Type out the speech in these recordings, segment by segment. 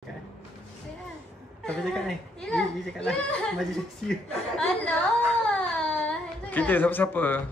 Siapa cakap ni? Dia cakap lah. Maju Sia. Alah. Kita siapa-siapa?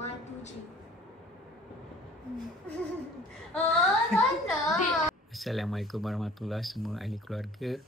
1, 2, 3. Oh, alah. Assalamualaikum warahmatullahi semua ahli keluarga,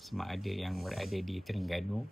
sama ada yang berada di Terengganu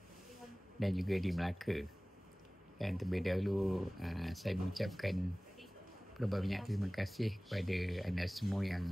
dan juga di Melaka. Dan terlebih dahulu saya mengucapkan berbanyak terima kasih kepada anda semua yang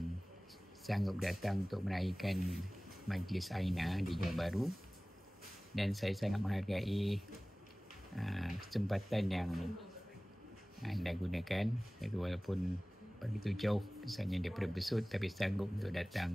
sanggup datang untuk meraihkan Majlis Aina di Johor Bahru. Dan saya sangat menghargai kesempatan yang anda gunakan, walaupun begitu jauh misalnya daripada Besut, tapi sanggup untuk datang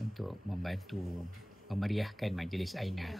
untuk membantu memeriahkan Majlis Aina.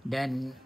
Dan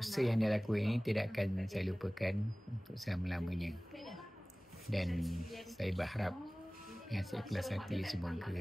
usaha yang dia lakukan ini tidak akan saya lupakan untuk selama-lamanya. Dan saya berharap dengan seikhlas hati semoga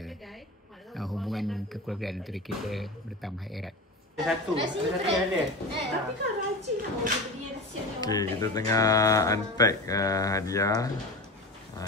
hubungan kekeluargaan antara kita bertambah erat. Satu ada. Tapi kan rajin lah orang beli nasihat. Okay, kita tengah unpack hadiah.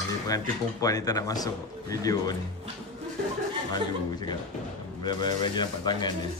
Ni pengantin perempuan ni tak nak masuk video ni. Malu cakap. Bagi nampak tangan ni.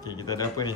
Okay, kita ada apa ni?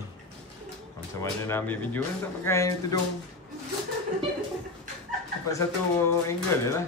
Macam mana nak ambil video kan tak pakai tudung. Dapat satu angle je lah.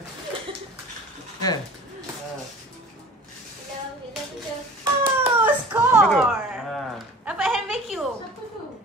Kan? Oh, Apa tu? score. Dapat hand vacuum.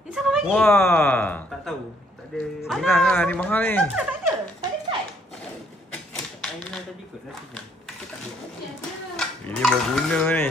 Ni siapa bagi? Wah! Tak tahu. Tak ada. Senang lah, ni mahal ni. Tak ada. Tak ada kad. Aina tadi kot rasanya. Ini berguna ni.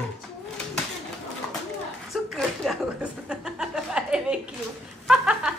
Suka dah. Dapat hand vacuum.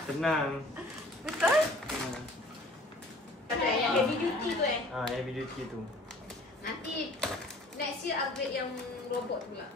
Tenang. Betul? Yang heavy duty tu Yang video tu. Nanti next year upgrade yang robot pula.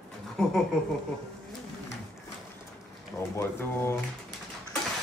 Robot tu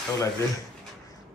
tahulah dia.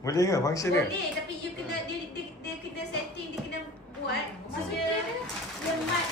Boleh ke function dia? Boleh, tapi you kena dia kena setting, dia kena buat. Maksudnya dia match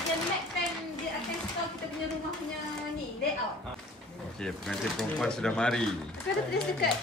kan dia akan store kita punya rumah punya ni layout. Okey, pengantin perempuan sudah mari. Kau ada tulis dekat.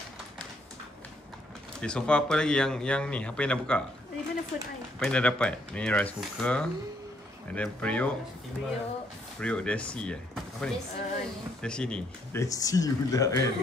Okey, so far apa lagi yang ni? Apa yang dah buka? Dari mana phone I? Apa yang dah dapat? Ni rice cooker. And then periuk desi Apa ni? Desi ni. Desi pula kan.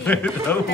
Tak tahu.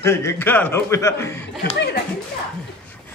Gegar lah pula. Apa yang dah kena?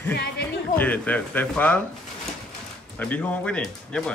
Ni ada ni home. Okey, tefal. Bihun apa ni? Ni apa?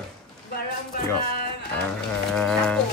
Tengok. Barang-barang.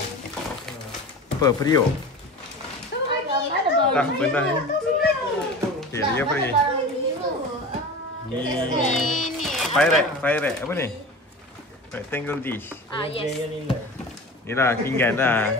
Apa? Periuk? Tak Pentah ni. Okey, ni apa ni? Ni fire rack. Apa ni? Rectangle dish. Yes. Ni lah pinggan lah.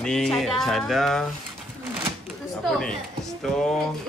Ni cadar. Apa ni? Stove.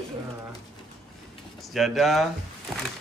Sejadah.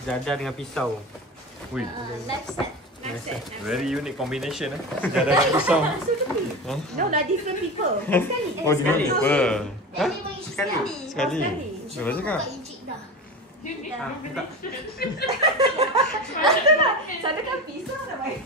Sejadah dengan pisau. Ui, Knife set. very unique combination eh. Sejadah dan pisau. No lah, different people. Sekali. Oh, Sekali. apa? Ha? Sekali. Sekali. Berapa cakap? Buka. Sana kan pisau dah baik.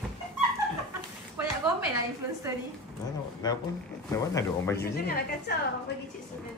Banyak komen lah influencer ni. Dah apa? Dah mana ada orang bagi macam ni? Janganlah kacau. Bagi Cik Sunan.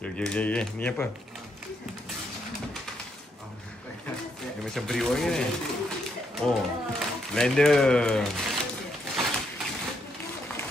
Okay. Ni apa? Dia macam periuk lagi ni. Oh, blender.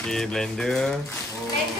Okay, blender.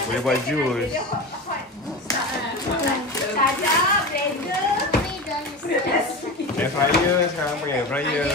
Boleh buat jus. Cadar, blender. Air fryer sekarang pakai air fryer.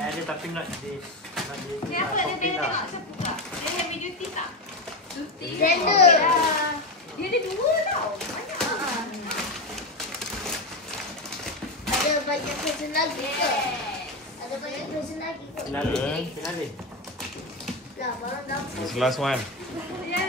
Ada tapi not this. Ni apa ada blender tengok? Siapa buka? Dia heavy duty tak? Duty. Blender. Dia ada dua tau. Banyak. Ada banyak present lagi ke? Ada banyak present lagi ke? Finale. Lah, barang dapur. This is the last one.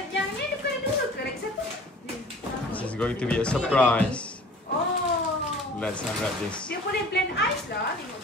Yang ni bukan ada dua ke? Lagi satu? This is going to be a surprise. Oh. Let's unwrap this. Dia boleh blend ice lah. Tengok.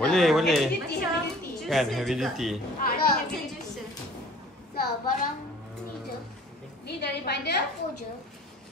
Boleh. Heavy duty. Kan, heavy duty. Ini heavy juicer. Lah, barang ni je. Ni daripada Dapur je.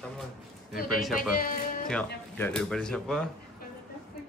Sama. Daripada siapa? Tengok. Daripada siapa?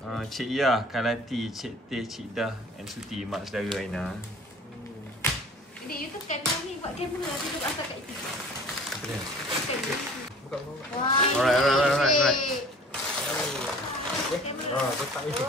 Cik Yah, Kalati, Cik Teh, Cik Dah and Suti, mak saudara Aina. Dia you tekan ni buat kamera tu duduk asal kat itu. Tekan ni. Buka. Wah. Alright. Kamera. Letak ni. Tak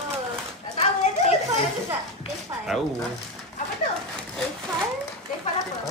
tahu ada. Tefal juga. Tefal. Tahu. Apa tu? Tefal. Tefal apa?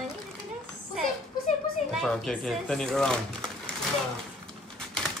Ni dia kena set. Pusing. Okay. Turn it around.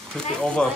Flip it over.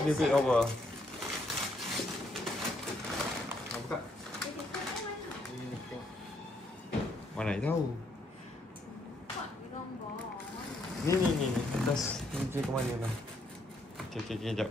Buka. Mana you tahu? Ni. Atas. Ni ke mana lah? Okay, jap.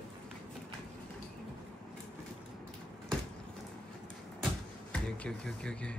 Okay.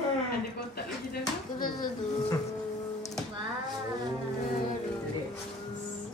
Ada kotak lagi dah.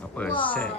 Apa? Set.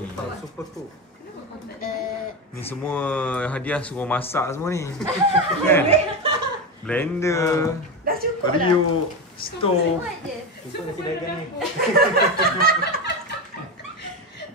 Ni. Super cool. Ni semua hadiah suruh masak semua ni. Kan? Blender, Dah cukup dah. periuk, stove. Itu nasi dagang ni.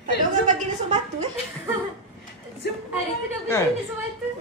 Tak ada orang bagi dia batu Hari tu dah Kan? beli dia sebatu.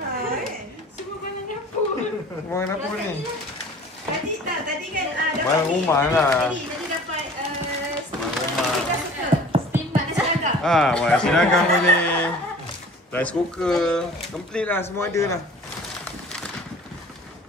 Semua barang dapur. Semua dapur ni. Tadi kan dapat Barang ni. rumah lah. Jadi dapat rumah. steam ada seragam. Buat nasi dagang boleh. Rice cooker. Complete lah, semua ada lah.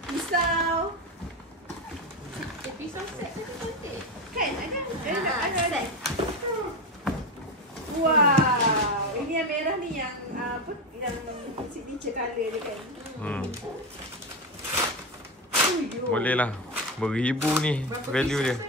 Pisau. Pisau set tu cantik. Kan ada set. Wow, ini yang merah ni yang apa? Yang signature colour dia kan. Boleh lah. Beribu ni value dia. 9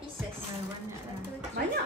pieces. Banyak.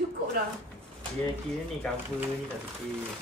Cukup dah. Kira ni cover ni tak sikit.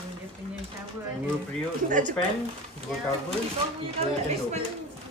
Dia punya shower. 2 periuk, 2 pan, 2 cover, 3 tenduk.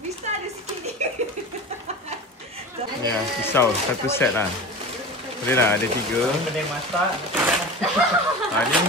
Vista ada sikit ni. Ya, pisau. Satu set lah. Boleh lah, ada 3. Benda masak. Ni.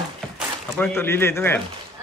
Apa untuk lilin tu kan?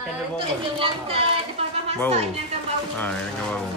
Untuk hilangkan lepas-lepas masak, Bau. hilangkan bau. Yang bau.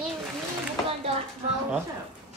Ni bukan dapur.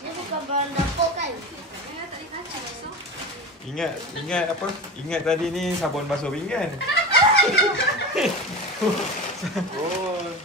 Ni bukan barang dapur kan? Tak ada kaca so. Ingat apa? Ingat tadi ni sabun basuh pinggan.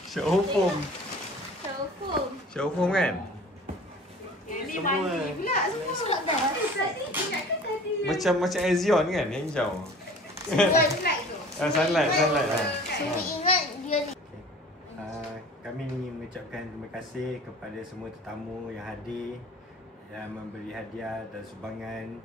Syawfum. Syawfum kan? Yang ni mandi pula semua. Sebab dah. Tadi ingatkan tadi Macam Azion kan yang hijau. sunlight tu. Sunlight lah. Saya ingat dia ni. Kami ingin mengucapkan terima kasih kepada semua tetamu yang hadir, yang memberi hadiah dan sumbangan,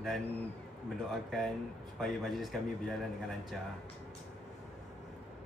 dan mendoakan supaya majlis kami berjalan dengan lancar.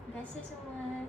Terima kasih semua.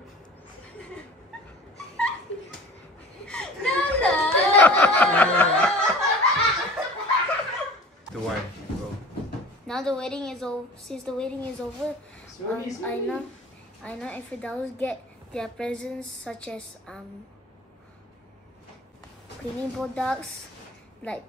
The one. Go. Now the wedding is over. Since the wedding is over, Aina and Firdaus get their presents such as cleaning products, like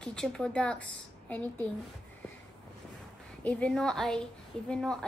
kitchen products, anything. Even though I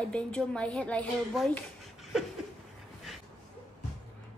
benjo my head like Hellboy,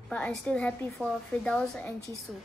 but I'm still happy for Firdaus and Jisoo.